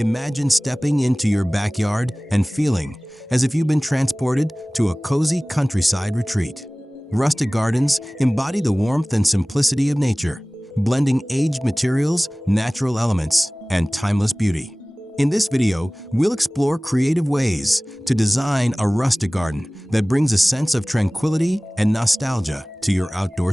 Imagine stepping into your backyard and feeling as if you've been transported to a cozy countryside retreat. Rustic gardens embody the warmth and simplicity of nature, blending aged materials, natural elements, and timeless beauty. In this video, we'll explore creative ways to design a rustic garden that brings a sense of tranquility and nostalgia to your outdoor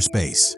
space.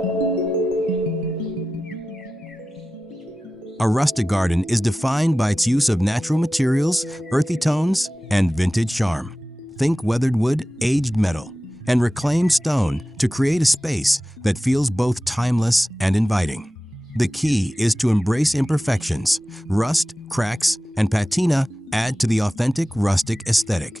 A rustic garden is defined by its use of natural materials, earthy tones, and vintage charm. Think weathered wood, aged metal, and reclaimed stone to create a space that feels both timeless and inviting. The key is to embrace imperfections. Rust, cracks, and patina add to the authentic rustic aesthetic.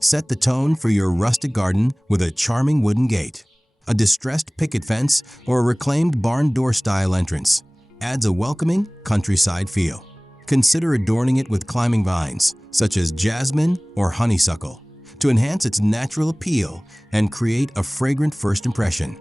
Set the tone for your rustic garden with a charming wooden gate. A distressed picket fence or a reclaimed barn door-style entrance adds a welcoming countryside feel. Consider adorning it with climbing vines, such as jasmine or honeysuckle, to enhance its natural appeal and create a fragrant first impression.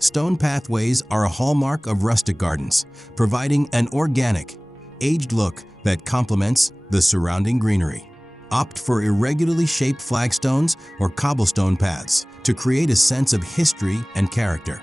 Stone pathways are a hallmark of rustic gardens, providing an organic, aged look that complements the surrounding greenery. Opt for irregularly shaped flagstones or cobblestone paths to create a sense of history and character.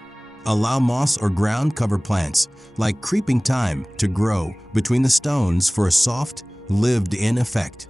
Allow moss or ground cover plants, like creeping thyme, to grow between the stones for a soft, lived-in effect.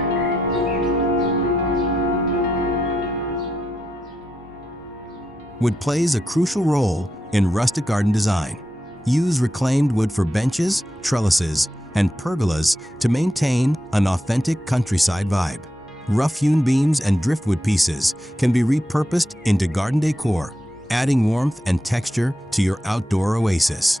Wood plays a crucial role in rustic garden design. Use reclaimed wood for benches, trellises, and pergolas to maintain an authentic countryside vibe. Rough-hewn beams and driftwood pieces can be repurposed into garden decor, adding warmth and texture to your outdoor oasis.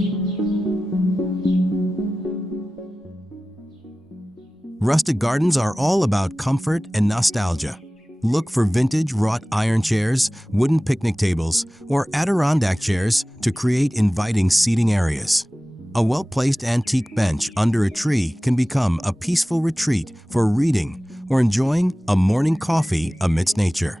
Rustic gardens are all about comfort and nostalgia. Look for vintage wrought iron chairs, wooden picnic tables, or Adirondack chairs to create inviting seating areas. A well-placed antique bench under a tree can become a peaceful retreat for reading or enjoying a morning coffee amidst nature.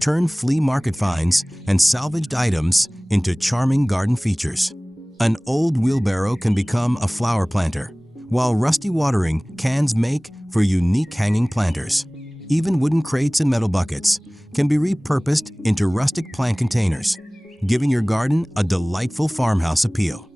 Turn flea market finds and salvaged items into charming garden features. An old wheelbarrow can become a flower planter, while rusty watering cans make for unique hanging planters. Even wooden crates and metal buckets can be repurposed into rustic plant containers, giving your garden a delightful farmhouse appeal.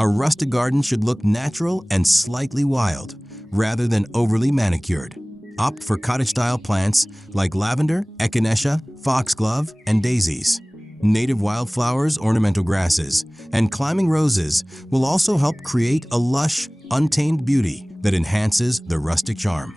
A rustic garden should look natural and slightly wild, rather than overly manicured. Opt for cottage-style plants like lavender, echinacea, foxglove, and daisies. Native wildflowers, ornamental grasses, and climbing roses will also help create a lush, untamed beauty that enhances the rustic charm.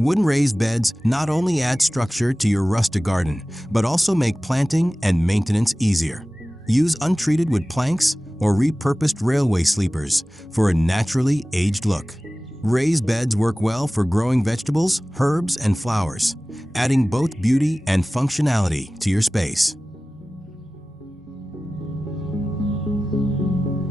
Wooden raised beds not only add structure to your rustic garden, but also make planting and maintenance easier. Use untreated wood planks or repurposed railway sleepers for a naturally aged look. Raised beds work well for growing vegetables, herbs, and flowers, adding both beauty and functionality to your space.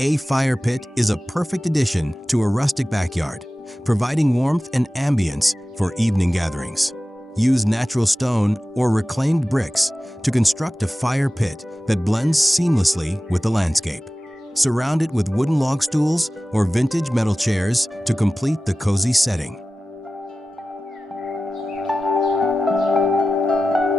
A fire pit is a perfect addition to a rustic backyard, providing warmth and ambience for evening gatherings. Use natural stone or reclaimed bricks to construct a fire pit that blends seamlessly with the landscape. Surround it with wooden log stools or vintage metal chairs to complete the cozy setting.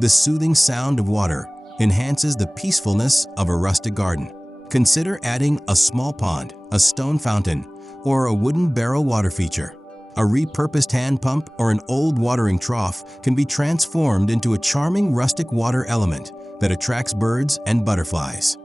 The soothing sound of water enhances the peacefulness of a rustic garden. Consider adding a small pond, a stone fountain, or a wooden barrel water feature. A repurposed hand pump or an old watering trough can be transformed into a charming rustic water element that attracts birds and butterflies.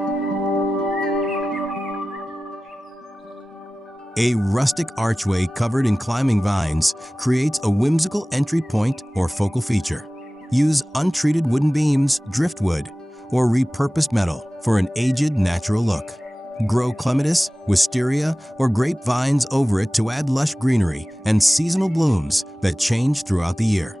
A rustic archway covered in climbing vines creates a whimsical entry point or focal feature. Use untreated wooden beams, driftwood, or repurposed metal for an aged natural look. Grow clematis, wisteria, or grapevines over it to add lush greenery and seasonal blooms that change throughout the year.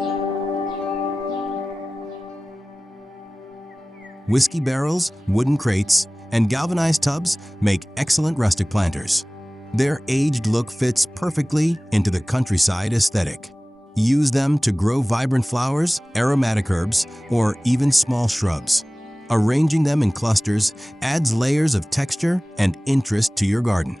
Whiskey barrels, wooden crates, and galvanized tubs make excellent rustic planters. Their aged look fits perfectly into the countryside aesthetic. Use them to grow vibrant flowers, aromatic herbs, or even small shrubs. Arranging them in clusters adds layers of texture and interest to your garden.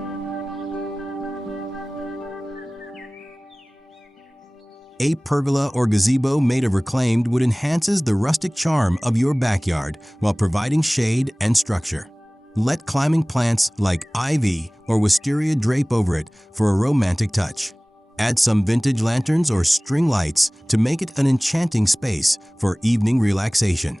A pergola or gazebo made of reclaimed wood enhances the rustic charm of your backyard while providing shade and structure. Let climbing plants like ivy or wisteria drape over it for a romantic touch. Add some vintage lanterns or string lights to make it an enchanting space for evening relaxation.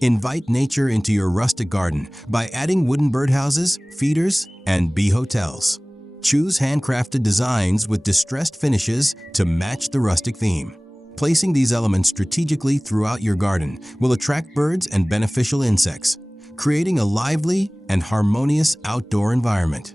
Invite nature into your rustic garden by adding wooden birdhouses, feeders, and bee hotels. Choose handcrafted designs with distressed finishes to match the rustic theme. Placing these elements strategically throughout your garden will attract birds and beneficial insects, creating a lively and harmonious outdoor environment.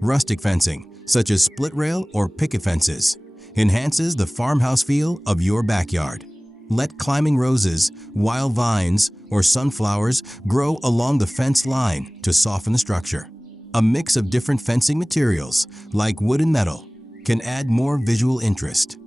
Rustic fencing, such as split rail or picket fences, enhances the farmhouse feel of your backyard. Let climbing roses, wild vines, or sunflowers grow along the fence line to soften the structure. A mix of different fencing materials, like wood and metal, can add more visual interest.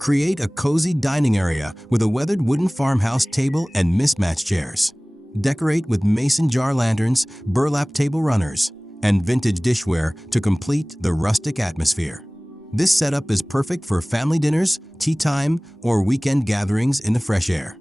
Create a cozy dining area with a weathered wooden farmhouse table and mismatched chairs. Decorate with mason jar lanterns, burlap table runners, and vintage dishware to complete the rustic atmosphere. This setup is perfect for family dinners, tea time, or weekend gatherings in the fresh air.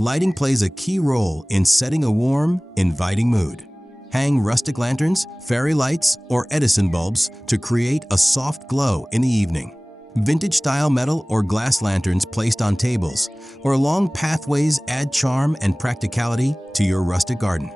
Lighting plays a key role in setting a warm, inviting mood. Hang rustic lanterns, fairy lights, or Edison bulbs to create a soft glow in the evening. Vintage-style metal or glass lanterns placed on tables or along pathways add charm and practicality to your rustic garden.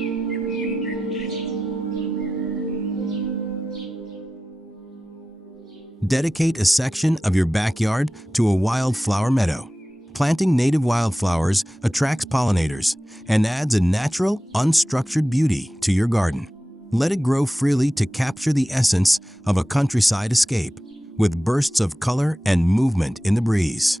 Dedicate a section of your backyard to a wildflower meadow. Planting native wildflowers attracts pollinators and adds a natural, unstructured beauty to your garden. Let it grow freely to capture the essence of a countryside escape, with bursts of color and movement in the breeze.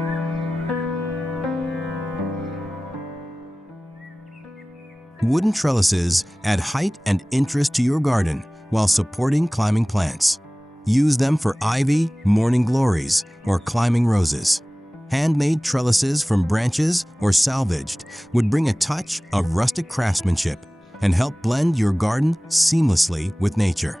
Wooden trellises add height and interest to your garden while supporting climbing plants. Use them for ivy, morning glories, or climbing roses. Handmade trellises from branches or salvaged would bring a touch of rustic craftsmanship and help blend your garden seamlessly with nature.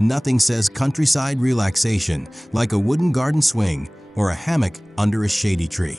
Nothing says countryside relaxation like a wooden garden swing or a hammock under a shady tree.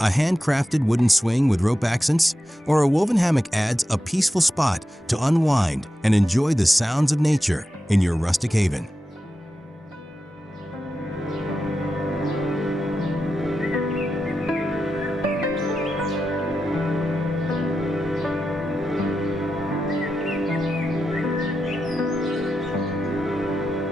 A handcrafted wooden swing with rope accents or a woven hammock adds a peaceful spot to unwind and enjoy the sounds of nature in your rustic haven.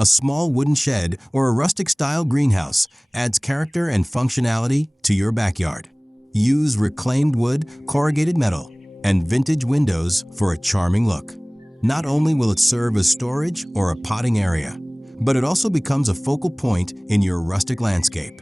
A small wooden shed or a rustic-style greenhouse adds character and functionality to your backyard. Use reclaimed wood, corrugated metal, and vintage windows for a charming look. Not only will it serve as storage or a potting area, but it also becomes a focal point in your rustic landscape.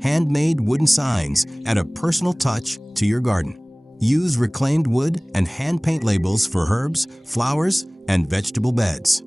Handmade wooden signs add a personal touch to your garden. Use reclaimed wood and hand paint labels for herbs, flowers, and vegetable beds.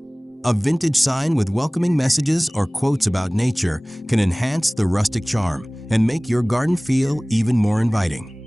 A vintage sign with welcoming messages or quotes about nature can enhance the rustic charm and make your garden feel even more inviting.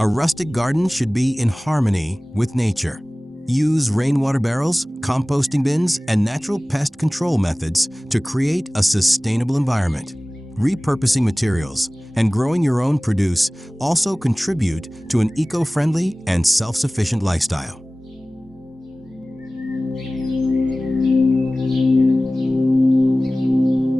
A rustic garden should be in harmony with nature. Use rainwater barrels, composting bins, and natural pest control methods to create a sustainable environment. Repurposing materials and growing your own produce also contribute to an eco-friendly and self-sufficient lifestyle.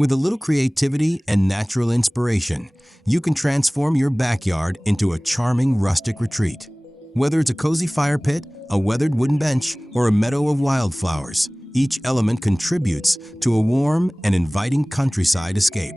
With a little creativity and natural inspiration, you can transform your backyard into a charming rustic retreat. Whether it's a cozy fire pit, a weathered wooden bench, or a meadow of wildflowers, each element contributes to a warm and inviting countryside escape.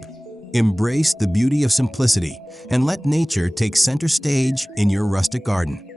Embrace the beauty of simplicity and let nature take center stage in your rustic garden.